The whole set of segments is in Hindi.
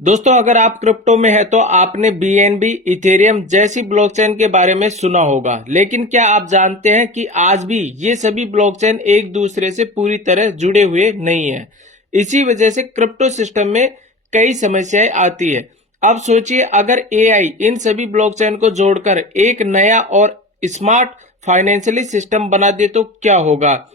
दोस्तों, अगर आप क्रिप्टो में है तो आपने बीएनबी, इथेरियम जैसी ब्लॉकचेन के बारे में सुना होगा। लेकिन क्या आप जानते हैं कि आज भी ये सभी ब्लॉकचेन एक दूसरे से पूरी तरह जुड़े हुए नहीं है। इसी वजह से क्रिप्टो सिस्टम में कई समस्याएं आती है। अब सोचिए, अगर एआई इन सभी ब्लॉकचेन को जोड़कर एक नया और स्मार्ट फाइनेंशियली सिस्टम बना दे तो क्या होगा।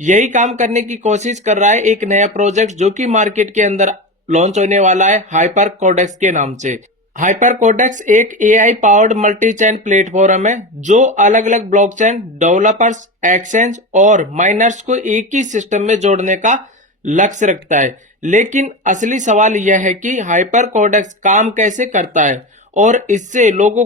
यही काम करने की कोशिश कर रहा है एक नया प्रोजेक्ट जो कि मार्केट के अंदर लॉन्च होने वाला है हाइपर कोडेक्स के नाम से। हाइपर कोडेक्स एक AI powered multi chain platform है जो अलग अलग ब्लॉकचेन डेवलपर्स, एक्सचेंज और माइनर्स को एक ही सिस्टम में जोड़ने का लक्ष्य रखता है। लेकिन असली सवाल यह है कि हाइपर कोडेक्स काम कैसे करता है और इससे लोगों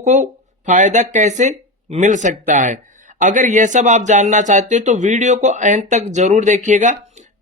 को फायदा कैसे मिल सकता है। अगर यह सब आप जानना चाहते हो तो वीडियो को अंत तक जरूर देखिएगा,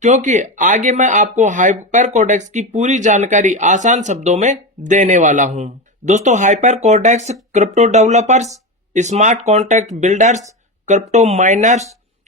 क्योंकि आगे मैं आपको हाइपर कोडेक्स की पूरी जानकारी आसान शब्दों में देने वाला हूं। दोस्तों, hyper codex crypto developers, smart contract builders, crypto miners,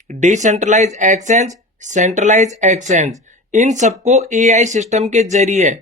decentralize exchange, centralize exchange, इन सबको एआई सिस्टम के जरिए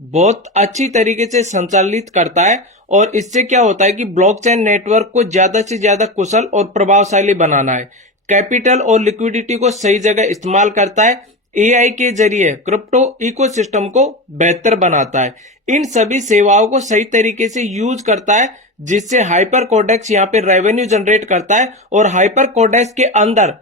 बहुत अच्छी तरीके से संचालित करता है। और इससे क्या होता है कि ब्लॉकचेन नेटवर्क को ज्यादा से ज्यादा कुशल और प्रभावशाली बनाना है। कैपिटल और लिक्विडिटी को सही जगह इस्तेमाल करता है। एआई के जरिए क्रिप्टो इकोसिस्टम को बेहतर बनाता है। इन सभी सेवाओं को सही तरीके से यूज करता है, जिससे हाइपर कोडेक्स यहाँ पे रेवेन्यू जनरेट करता है। और हाइपर कोडेक्स के अंदर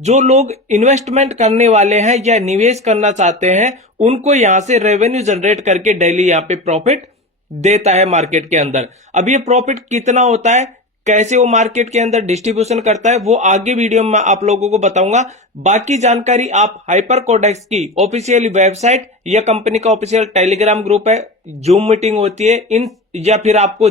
जो लोग इन्वेस्टमेंट करने वाले हैं या निवेश करना चाहते हैं, उनको यहाँ से रेवेन्यू जनरेट करके डेली यहाँ पे प्रॉफिट देता है मार्केट के अंदर। अब ये प्रॉफिट कितना होता है, कैसे वो मार्केट के अंदर डिस्ट्रीब्यूशन करता है, वो आगे वीडियो में आप लोगों को बताऊंगा। बाकी जानकारी आप हाइपर कोडेक्स की ऑफिशियल वेबसाइट या कंपनी का ऑफिशियल टेलीग्राम ग्रुप है, जूम मीटिंग होती है इन, या फिर आपको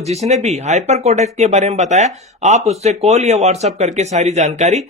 जिसने भी हाइपर कोडेक्स के बारे में बताया, आप उससे कॉल या व्हाट्सएप करके सारी जानकारी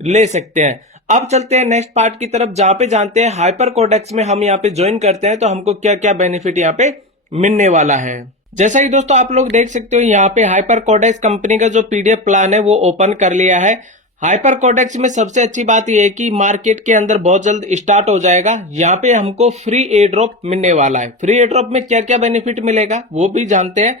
ले सकते हैं। अब चलते हैं नेक्स्ट पार्ट की तरफ, जहां पे जानते हैं हाइपर कोडेक्स में हम यहाँ पे ज्वाइन करते हैं तो हमको क्या क्या बेनिफिट यहाँ पे मिलने वाला है। जैसा कि दोस्तों आप लोग देख सकते हो, यहाँ पे हाइपर कोडेक्स कंपनी का जो पीडीएफ प्लान है वो ओपन कर लिया है। हाइपर कोडेक्स में सबसे अच्छी बात यह है कि मार्केट के अंदर बहुत जल्द स्टार्ट हो जाएगा। यहाँ पे हमको फ्री एयर ड्रॉप मिलने वाला है। फ्री एयर ड्रॉप में क्या क्या बेनिफिट मिलेगा वो भी जानते हैं।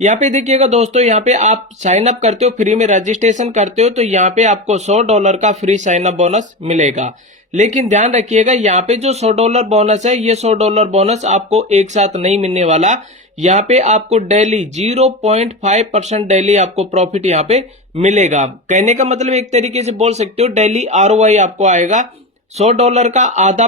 यहाँ पे देखिएगा दोस्तों, यहाँ पे आप साइन अप करते हो, फ्री में रजिस्ट्रेशन करते हो तो यहाँ पे आपको $100 का फ्री साइन अप बोनस मिलेगा। लेकिन ध्यान रखिएगा, यहाँ पे जो $100 बोनस है, ये $100 बोनस आपको एक साथ नहीं मिलने वाला। यहाँ पे आपको डेली 0.5% डेली आपको प्रॉफिट यहाँ पे मिलेगा। कहने का मतलब एक तरीके से बोल सकते हो डेली आरओआई आपको आएगा। $100 का आधा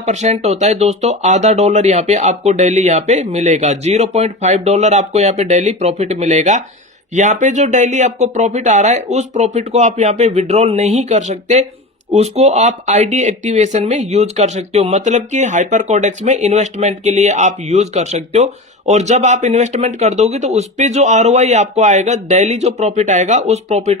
% होता है दोस्तों, आधा डॉलर यहाँ पे आपको डेली यहाँ पे मिलेगा। $0.5 आपको यहाँ पे डेली प्रॉफिट मिलेगा। यहाँ पे जो डेली आपको प्रॉफिट आ रहा है, उस प्रॉफिट को आप यहाँ पे विड्रॉल नहीं कर सकते, उसको आप आईडी एक्टिवेशन में यूज कर सकते हो। मतलब कि हाइपर कोडेक्स में इन्वेस्टमेंट के लिए आप यूज कर सकते हो। और जब आप इन्वेस्टमेंट कर दोगे तो उस पे जो आरओआई आपको आएगा, डेली जो प्रॉफिट आएगा, उस प्रॉफिट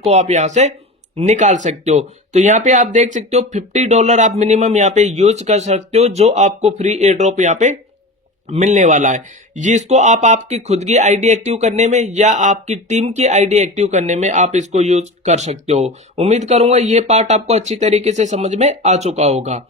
को आप यहाँ से निकाल सकते हो। तो यहाँ पे आप देख सकते हो $50 आप मिनिमम यहाँ पे यूज कर सकते हो, जो आपको फ्री एयर ड्रॉप यहाँ पे मिलने वाला है। ये इसको आप आपकी खुद की आईडी एक्टिव करने में या आपकी टीम की आईडी एक्टिव करने में आप इसको यूज कर सकते हो। उम्मीद करूंगा ये पार्ट आपको अच्छी तरीके से समझ में आ चुका होगा।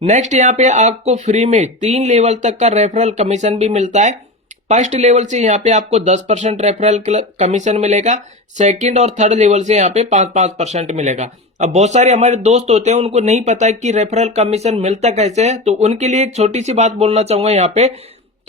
नेक्स्ट, यहाँ पे आपको फ्री में 3 लेवल तक का रेफरल कमीशन भी मिलता है। फर्स्ट लेवल से यहाँ पे आपको 10% रेफरल कमीशन मिलेगा। सेकंड और थर्ड लेवल से यहाँ पे 5% मिलेगा। अब बहुत सारे हमारे दोस्त होते हैं, उनको नहीं पता है कि रेफरल कमीशन मिलता कैसे है, तो उनके लिए एक छोटी सी बात बोलना चाहूंगा यहाँ पे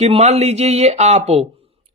कि मान लीजिए ये आप हो।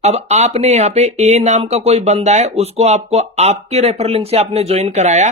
अब आपने यहाँ पे ए नाम का कोई बंदा है, उसको आपको आपके रेफरल लिंक से आपने ज्वाइन कराया।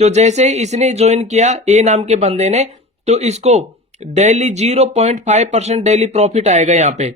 तो जैसे इसने ज्वाइन किया ए नाम के बंदे ने, तो इसको डेली 0.5% डेली प्रॉफिट आएगा यहाँ पे,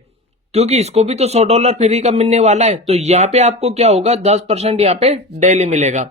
क्योंकि इसको भी तो $100 फ्री का मिलने वाला है। तो यहाँ पे आपको क्या होगा, 10% यहाँ पे डेली मिलेगा।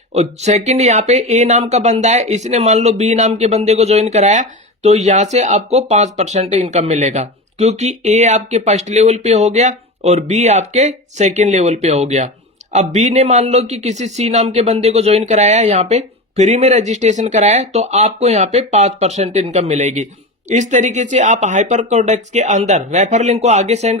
और सेकंड, यहाँ पे ए नाम का बंदा है, इसने मान लो बी नाम के बंदे को ज्वाइन कराया, तो यहाँ से आपको 5% इनकम मिलेगा, क्योंकि ए आपके फर्स्ट लेवल पे हो गया और बी आपके सेकंड लेवल पे हो गया। अब बी ने मान लो कि किसी सी नाम के बंदे को ज्वाइन कराया, यहाँ पे फ्री में रजिस्ट्रेशन कराया, तो आपको यहाँ पे 5% इनकम मिलेगी। इस तरीके से आप हाइपर कोडेक्स के अंदर रेफर लिंक को आगे सेंड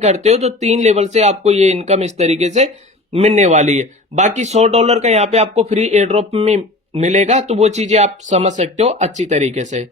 करते हो तो 3 लेवल से आपको ये इनकम इस तरीके से मिलने वाली है। बाकी $100 का यहाँ पे आपको फ्री एयर ड्रॉप में मिलेगा, तो वो चीजें आप समझ सकते हो अच्छी तरीके से।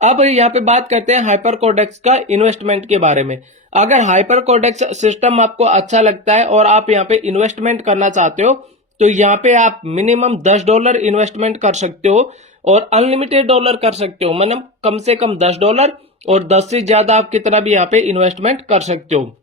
अब यहाँ पे बात करते हैं हाइपरकोडेक्स का इन्वेस्टमेंट के बारे में। अगर हाइपरकोडेक्स सिस्टम आपको अच्छा लगता है और आप यहाँ पे इन्वेस्टमेंट करना चाहते हो तो यहाँ पे आप मिनिमम $10 इन्वेस्टमेंट कर सकते हो और अनलिमिटेड डॉलर कर सकते हो, मतलब कम से कम $10 और 10 से ज्यादा आप कितना भी यहाँ पे इन्वेस्टमेंट कर सकते हो।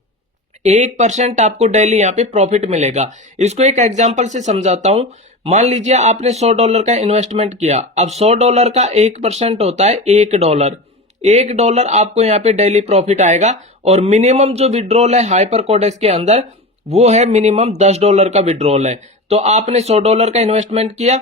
1% आपको डेली यहाँ पे प्रॉफिट मिलेगा। इसको एक एग्जांपल से समझाता हूं। मान लीजिए आपने $100 का इन्वेस्टमेंट किया। अब $100 का 1% होता है $1। $1 आपको यहाँ पे डेली प्रॉफिट आएगा और मिनिमम जो विड्रॉल है हाइपरकोडेक्स के अंदर वो है मिनिमम $10 का विड्रॉल है। तो आपने $100 का इन्वेस्टमेंट किया,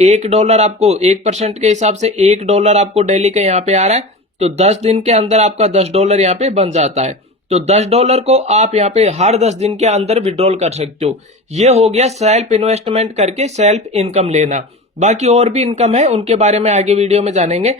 $1 आपको 1% के हिसाब से $1 आपको डेली का यहाँ पे आ रहा है, तो 10 दिन के अंदर आपका $10 यहाँ पे बन जाता है। तो $10 को आप यहाँ पे हर 10 दिन के अंदर विड्रॉल कर सकते हो। ये हो गया सेल्फ इन्वेस्टमेंट करके सेल्फ इनकम लेना। बाकी और भी इनकम है, उनके बारे में आगे वीडियो में जानेंगे।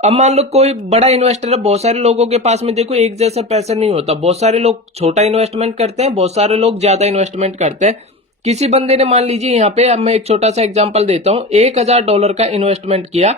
अब मान लो कोई बड़ा इन्वेस्टर है, बहुत सारे लोगों के पास में देखो एक जैसा पैसा नहीं होता, बहुत सारे लोग छोटा इन्वेस्टमेंट करते हैं, बहुत सारे लोग ज्यादा इन्वेस्टमेंट करते हैं। किसी बंदे ने मान लीजिए यहाँ पे, अब मैं एक छोटा सा एग्जांपल देता हूँ, $1000 का इन्वेस्टमेंट किया,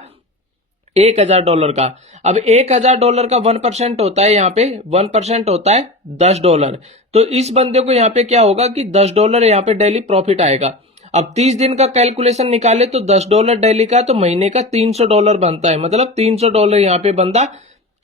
$1000 का। अब $1000 का 1% होता है, यहाँ पे 1% होता है $10। तो इस बंदे को यहाँ पे क्या होगा कि $10 यहाँ पे डेली प्रॉफिट आएगा। अब 30 दिन का कैलकुलेशन निकाले तो $10 डेली का, तो महीने का $300 बनता है, मतलब $300 यहाँ पे बंदा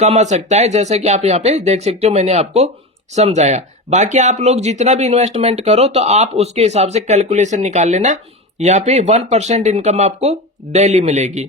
कमा सकता है, जैसा कि आप यहाँ पे देख सकते हो, मैंने आपको समझाया। बाकी आप लोग जितना भी इन्वेस्टमेंट करो तो आप उसके हिसाब से कैलकुलेशन निकाल लेना। यहाँ पे 1% इनकम आपको डेली मिलेगी।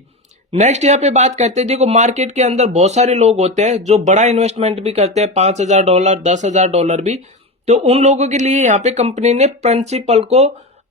नेक्स्ट यहाँ पे बात करते हैं, देखो मार्केट के अंदर बहुत सारे लोग होते हैं जो बड़ा इन्वेस्टमेंट भी करते हैं, $5000 $10,000 भी। तो उन लोगों के लिए यहाँ पे कंपनी ने प्रिंसिपल को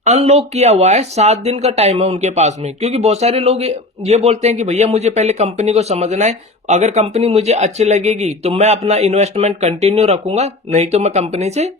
अनलॉक किया हुआ है, 7 दिन का टाइम है उनके पास में। क्योंकि बहुत सारे लोग ये बोलते हैं कि भैया मुझे पहले कंपनी को समझना है, अगर कंपनी मुझे अच्छी लगेगी तो मैं अपना इन्वेस्टमेंट कंटिन्यू रखूंगा, नहीं तो मैं कंपनी से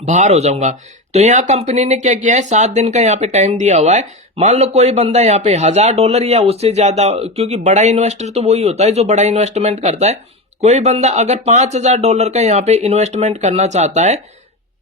बाहर हो जाऊंगा। तो यहाँ कंपनी ने क्या किया है, 7 दिन का यहाँ पे टाइम दिया हुआ है। मान लो कोई बंदा यहाँ पे $1000 या उससे ज्यादा, क्योंकि बड़ा इन्वेस्टर तो वही होता है जो बड़ा इन्वेस्टमेंट करता है। कोई बंदा अगर $5000 का यहाँ पे इन्वेस्टमेंट करना चाहता है,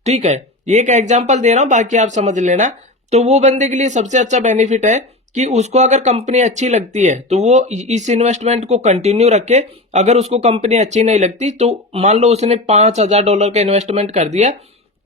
ठीक है, ये एक एग्जांपल दे रहा हूं, बाकी आप समझ लेना। तो वो बंदे के लिए सबसे अच्छा बेनिफिट है कि उसको अगर कंपनी अच्छी लगती है तो वो इस इन्वेस्टमेंट को कंटिन्यू रखे। अगर उसको कंपनी अच्छी नहीं लगती तो मान लो उसने $5000 का इन्वेस्टमेंट कर दिया,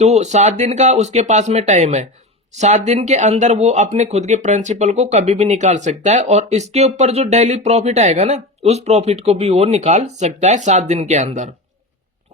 तो 7 दिन का उसके पास में टाइम है, 7 दिन के अंदर वो अपने खुद के प्रिंसिपल को कभी भी निकाल सकता है और इसके ऊपर जो डेली प्रॉफिट आएगा ना, उस प्रॉफिट को भी वो निकाल सकता है 7 दिन के अंदर।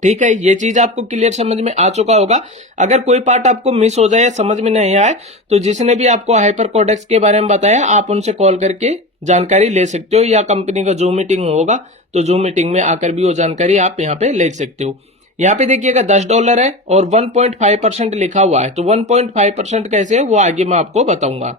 ठीक है, ये चीज आपको क्लियर समझ में आ चुका होगा। अगर कोई पार्ट आपको मिस हो जाए, समझ में नहीं आए, तो जिसने भी आपको हाइपरकोडेक्स के बारे में बताया आप उनसे कॉल करके जानकारी ले सकते हो, या कंपनी का जूम मीटिंग होगा तो जूम मीटिंग में आकर भी वो जानकारी आप यहाँ पे ले सकते हो। यहाँ पे देखिएगा $10 है और 1.5% लिखा हुआ है, तो 1.5% कैसे है वो आगे मैं आपको बताऊंगा।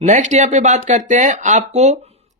नेक्स्ट यहाँ पे बात करते हैं आपको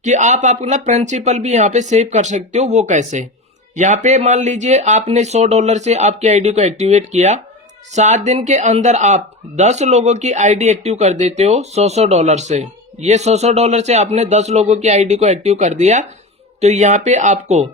कि आप अपना प्रिंसिपल भी यहाँ पे सेव कर सकते हो, वो कैसे। यहाँ पे मान लीजिए आपने $100 से आपकी आईडी को एक्टिवेट किया, 7 दिन के अंदर आप 10 लोगों की आईडी एक्टिव कर देते हो $100 से। ये $100 से आपने 10 लोगों की आईडी को एक्टिव कर दिया, तो यहाँ पे आपको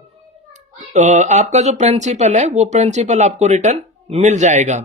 आपका जो प्रिंसिपल है वो प्रिंसिपल आपको रिटर्न मिल जाएगा।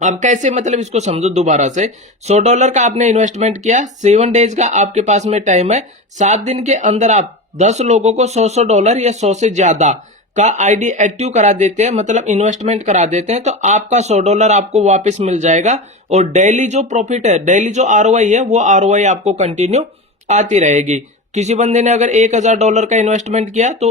अब कैसे, मतलब इसको समझो दोबारा से। $100 का आपने इन्वेस्टमेंट किया, 7 डेज का आपके पास में टाइम है, 7 दिन के अंदर आप 10 लोगों को $100 या 100 से ज्यादा का आईडी एक्टिव करा देते हैं, मतलब इन्वेस्टमेंट करा देते हैं, तो आपका $100 आपको वापस मिल जाएगा। और डेली जो प्रॉफिट है, डेली जो आरओआई है, वो आरओआई आपको कंटिन्यू आती रहेगी। किसी बंदे ने अगर $1000 का इन्वेस्टमेंट किया तो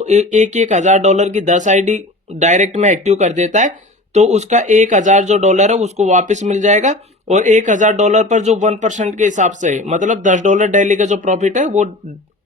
$1000 की 10 आईडी डायरेक्ट में एक्टिव कर देता है, तो उसका $1000 जो डॉलर है उसको वापस मिल जाएगा। और $1000 पर जो 1% के हिसाब से, मतलब $10 डेली का जो प्रॉफिट है वो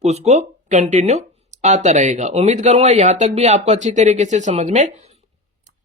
उसको कंटिन्यू आता रहेगा। उम्मीद करूंगा यहां तक भी आपको अच्छी तरीके से समझ में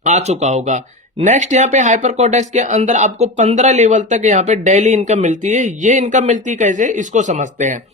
आ चुका होगा। नेक्स्ट यहाँ पे हाइपरकोडेक्स के अंदर आपको 15 लेवल तक यहाँ पे डेली इनकम मिलती है। ये इनकम मिलती कैसे, इसको समझते हैं।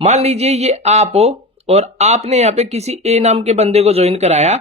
मान लीजिए ये आप हो और आपने यहाँ पे किसी ए नाम के बंदे को ज्वाइन कराया।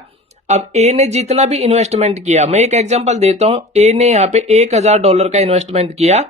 अब ए ने जितना भी इन्वेस्टमेंट किया, मैं एक एग्जांपल देता हूं, ए ने यहाँ पे $1000 का इन्वेस्टमेंट किया।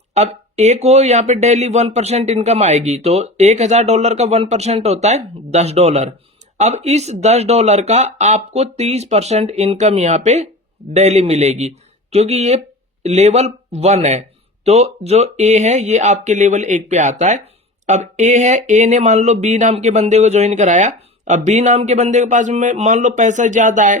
अब ए को यहाँ पे डेली 1% इनकम आएगी, तो $1000 का 1% होता है $10। अब इस $10 का आपको 30% इनकम यहाँ पे डेली मिलेगी, क्योंकि ये लेवल 1 है। तो जो ए है ये आपके लेवल 1 पे आता है। अब ए है, ए ने मान लो बी नाम के बंदे को ज्वाइन कराया, अब बी नाम के बंदे के पास में मान लो पैसा ज्यादा है,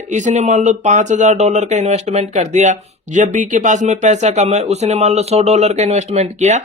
इसने मान लो $5,000 का इन्वेस्टमेंट कर दिया, या बी के पास में पैसा कम है, उसने मान लो $100 का इन्वेस्टमेंट किया,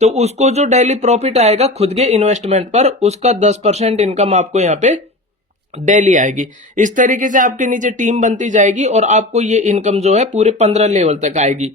तो उसको जो डेली प्रॉफिट आएगा खुद के इन्वेस्टमेंट पर, उसका 10% इनकम आपको यहाँ पे डेली आएगी। इस तरीके से आपके नीचे टीम बनती जाएगी और आपको ये इनकम जो है पूरे 15 लेवल तक आएगी।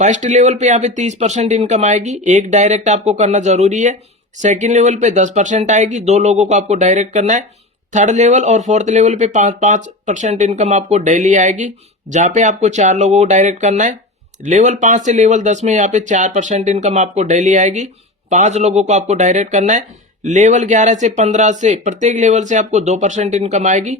फर्स्ट लेवल पे यहाँ पे 30% इनकम आएगी, एक डायरेक्ट आपको करना जरूरी है। सेकंड लेवल पे 10% आएगी, 2 लोगों को आपको डायरेक्ट करना है। थर्ड लेवल और फोर्थ लेवल पे 5% इनकम आपको डेली आएगी, जहां पे आपको 4 लोगों को डायरेक्ट करना है। लेवल 5 से लेवल 10 में यहाँ पे 4% इनकम आपको डेली आएगी, 5 लोगों को आपको डायरेक्ट करना है। लेवल 11 से 15 से प्रत्येक लेवल से आपको 2% इनकम आएगी,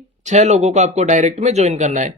6 लोगों को आपको डायरेक्ट में ज्वाइन करना है।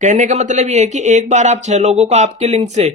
कहने का मतलब ये है कि एक बार आप 6 लोगों को आपके लिंक से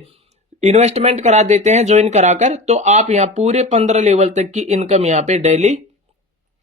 इन्वेस्टमेंट करा देते हैं ज्वाइन कराकर, तो आप यहाँ पूरे 15 लेवल तक की इनकम यहाँ पे डेली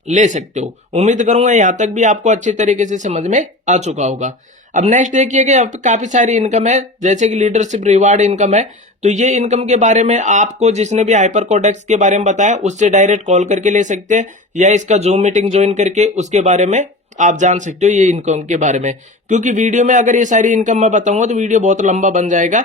ले सकते हो। उम्मीद करूंगा यहां तक भी आपको अच्छे तरीके से समझ में आ चुका होगा। अब नेक्स्ट देखिए कि यहाँ पे काफी सारी इनकम है, जैसे कि लीडरशिप रिवार्ड इनकम है। तो ये इनकम के बारे में आपको जिसने भी हाइपर कोडेक्स के बारे में बताया उससे डायरेक्ट कॉल करके ले सकते हैं, या इसका जूम मीटिंग ज्वाइन करके उसके बारे में आप जान सकते हो ये इनकम के बारे में। क्योंकि वीडियो में अगर ये सारी इनकम मैं बताऊंगा तो वीडियो बहुत लंबा बन जाएगा।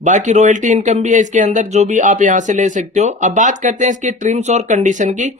बाकी रॉयल्टी इनकम भी है इसके अंदर, जो भी आप यहां से ले सकते हो। अब बात करते हैं इसके ट्रिम्स और कंडीशन की।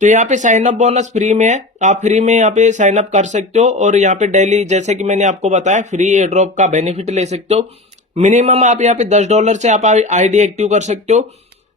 तो यहाँ पे साइन अप बोनस फ्री में है, आप फ्री में यहाँ पे साइन अप कर सकते हो, और यहाँ पे डेली जैसे कि मैंने आपको बताया फ्री एयर ड्रॉप का बेनिफिट ले सकते हो। मिनिमम आप यहाँ पे $10 से आप आईडी एक्टिव कर सकते हो।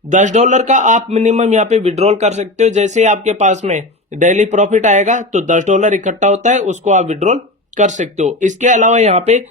$10 का आप मिनिमम यहाँ पे विड्रॉल कर सकते हो। जैसे आपके पास में डेली प्रॉफिट आएगा तो $10 इकट्ठा होता है, उसको आप विड्रॉल कर सकते हो। इसके अलावा यहाँ पे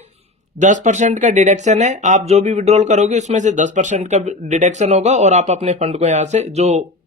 10% का डिडक्शन है, आप जो भी विड्रॉल करोगे उसमें से 10% का डिडक्शन होगा, और आप अपने फंड को यहाँ से जो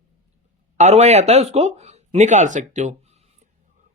आरओआई आता है उसको निकाल सकते हो।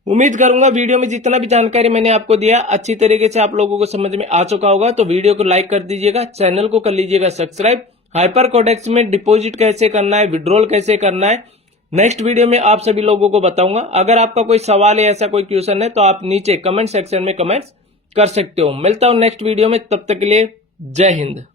उम्मीद करूंगा वीडियो में जितना भी जानकारी मैंने आपको दिया अच्छी तरीके से आप लोगों को समझ में आ चुका होगा। तो वीडियो को लाइक कर दीजिएगा, चैनल को कर लीजिएगा सब्सक्राइब। हाइपर कोडेक्स में डिपॉजिट कैसे करना है, विड्रॉल कैसे करना है, नेक्स्ट वीडियो में आप सभी लोगों को बताऊंगा। अगर आपका कोई सवाल है, ऐसा कोई क्वेश्चन है, तो आप नीचे कमेंट सेक्शन में कमेंट्स कर सकते हो। मिलता हूं नेक्स्ट वीडियो में, तब तक के लिए जय हिंद।